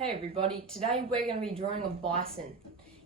Hey everybody, today we're going to be drawing a bison.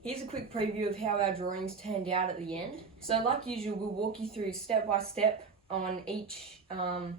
Here's a quick preview of how our drawings turned out at the end. So like usual, we'll walk you through step by step on each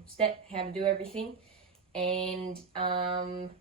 step, how to do everything. And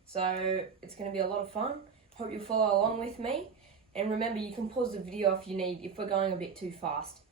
so it's going to be a lot of fun. Hope you'll follow along with me. And remember, you can pause the video if you need, if we're going a bit too fast,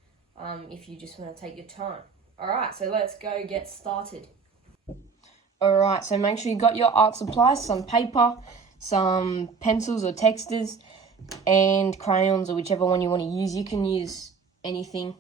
if you just want to take your time. Alright, so let's go get started. Alright, so make sure you got your art supplies, some paper, some pencils or textas, and crayons or whichever one you want to use. You can use anything,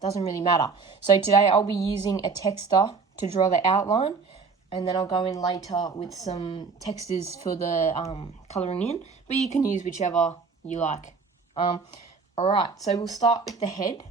doesn't really matter. So today I'll be using a texta to draw the outline, and then I'll go in later with some textas for the colouring in, but you can use whichever you like. Alright, so we'll start with the head.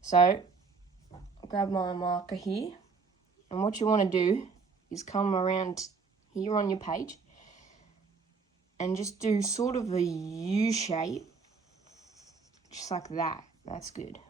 So I'll grab my marker here, and what you want to do is come around here on your page and just do sort of a U shape, just like that. That's good.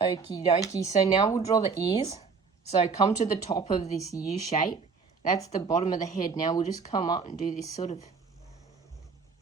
Okie dokie, so now we'll draw the ears. So come to the top of this U shape. That's the bottom of the head. Now we'll just come up and do this sort of,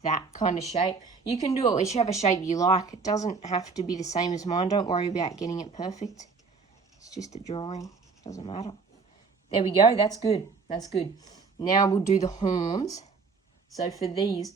that kind of shape. You can do it whichever shape you like. It doesn't have to be the same as mine. Don't worry about getting it perfect. It's just a drawing, doesn't matter. There we go, that's good, that's good. Now we'll do the horns. So for these,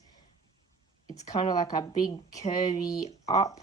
it's kind of like a big curvy up,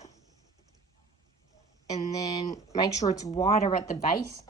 and then make sure it's wider at the base,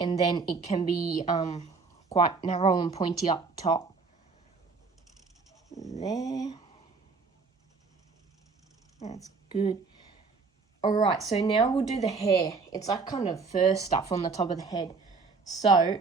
and then it can be quite narrow and pointy up top. There. That's good. Alright, so now we'll do the hair. It's like kind of fur stuff on the top of the head. So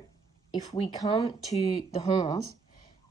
if we come to the horns,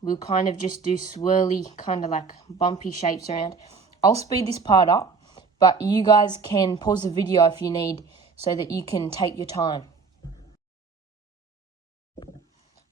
we'll kind of just do swirly, kind of like bumpy shapes around. I'll speed this part up, but you guys can pause the video if you need, so that you can take your time.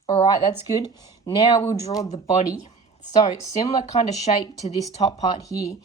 Alright, that's good. Now we'll draw the body. So similar kind of shape to this top part here.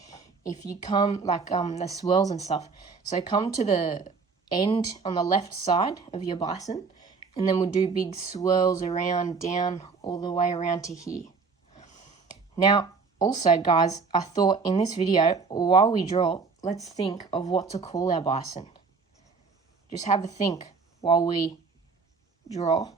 If you come like the swirls and stuff. So come to the end on the left side of your bison, and then we'll do big swirls around, down, all the way around to here. Now, also, guys, I thought in this video, while we draw, let's think of what to call our bison. Just have a think while we draw.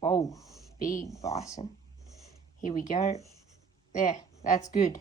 Whoa, big bison. Here we go. There, that's good.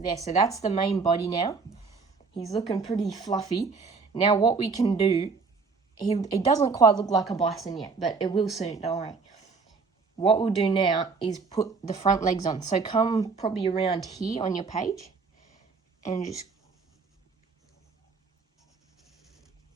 There, so that's the main body now. He's looking pretty fluffy. Now, what we can do, it doesn't quite look like a bison yet, but it will soon, don't worry. What we'll do now is put the front legs on. So come probably around here on your page and just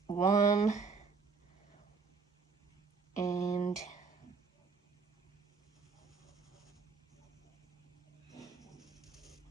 1 and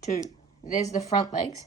2. There's the front legs.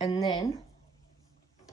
And then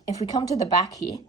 if we come to the back here,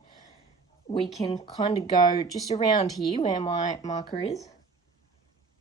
we can kind of go just around here where my marker is.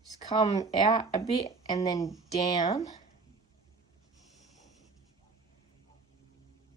Just come out a bit and then down.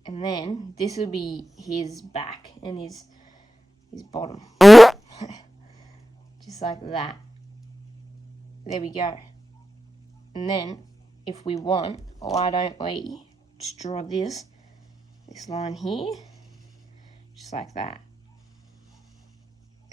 And then this will be his back and his bottom. Just like that. There we go. And then if we want, why don't we just draw this line here. Just like that.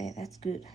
Yeah, that's good.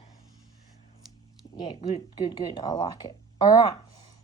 Yeah, good. I like it. Alright,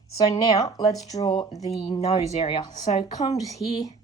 so now let's draw the nose area. So come just here,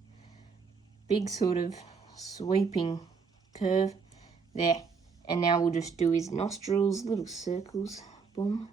big sort of sweeping curve there. And now we'll just do his nostrils, little circles. Boom,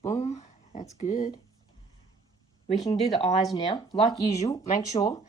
boom, that's good. We can do the eyes now. Like usual, make sure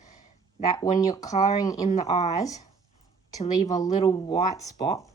that when you're colouring in the eyes, to leave a little white spot.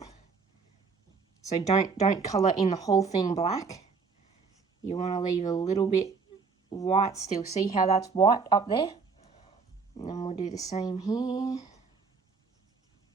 So don't colour in the whole thing black. You want to leave a little bit white still. See how that's white up there? And then we'll do the same here.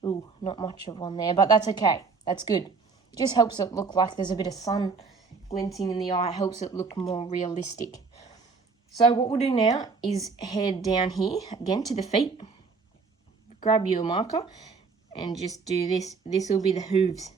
Ooh, not much of one there, but that's okay. That's good. It just helps it look like there's a bit of sun glinting in the eye. It helps it look more realistic. So what we'll do now is head down here, again to the feet. Grab your marker and just do this. This will be the hooves.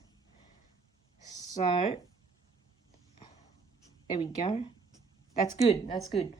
So There we go. That's good, that's good.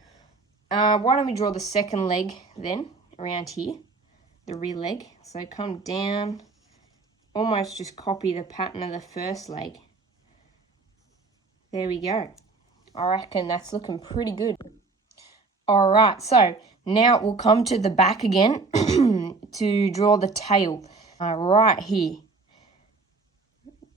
Why don't we draw the second leg then, around here, the rear leg. So come down, almost just copy the pattern of the first leg. There we go. I reckon that's looking pretty good. All right, so now we'll come to the back again to draw the tail right here.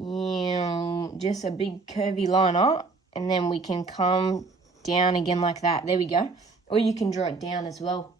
Yeah, just a big curvy line up, and then we can come down again like that. There we go. Or you can draw it down as well.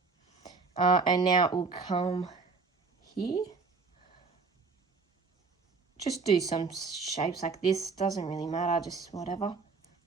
And now it will come here. Just do some shapes like this. Doesn't really matter, just whatever.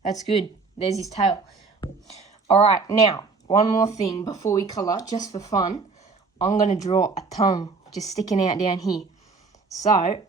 That's good. There's his tail. All right, now, one more thing before we colour, just for fun. I'm going to draw a tongue just sticking out down here. So,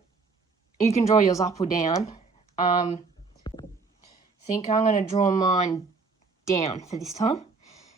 you can draw yours up or down. I think I'm going to draw mine down for this time.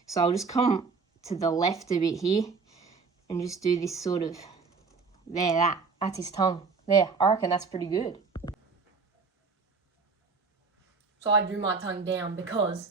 So I'll just come to the left a bit here and just do this sort of, there, that's his tongue. There, I reckon that's pretty good. So I drew my tongue down because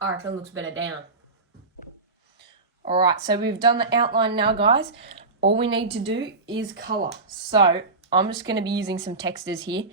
I reckon it looks better down. Alright, so we've done the outline now, guys. All we need to do is colour. So I'm just going to be using some textures here.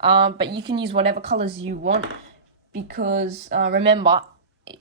But you can use whatever colours you want because remember,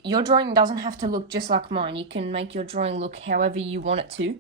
your drawing doesn't have to look just like mine. You can make your drawing look however you want it to.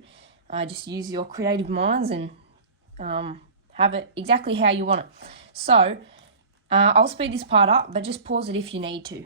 Just use your creative minds and have it exactly how you want it. So I'll speed this part up, but just pause it if you need to.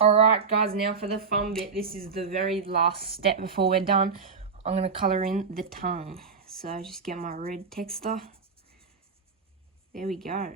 Alright guys, now for the fun bit. This is the very last step before we're done. I'm going to colour in the tongue. So just get my red texter. There we go.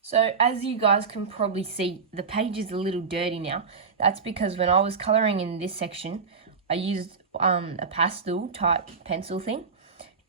So as you guys can probably see, the page is a little dirty now. That's because when I was colouring in this section, I used a pastel type pencil thing.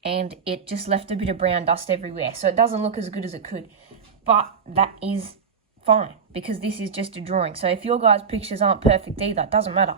And it just left a bit of brown dust everywhere. So it doesn't look as good as it could. But that is fine, because this is just a drawing. So if your guys' pictures aren't perfect either, it doesn't matter.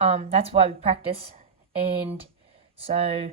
That's why we practice. And so,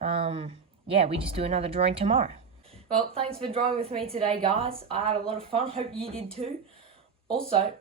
yeah, we just do another drawing tomorrow. Well, thanks for drawing with me today, guys. I had a lot of fun. Hope you did too. Also,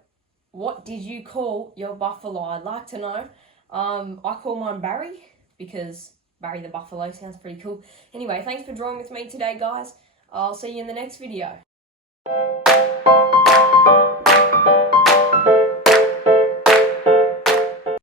what did you call your buffalo? I'd like to know. I call mine Barry, because Barry the Buffalo sounds pretty cool. Anyway, thanks for drawing with me today, guys. I'll see you in the next video.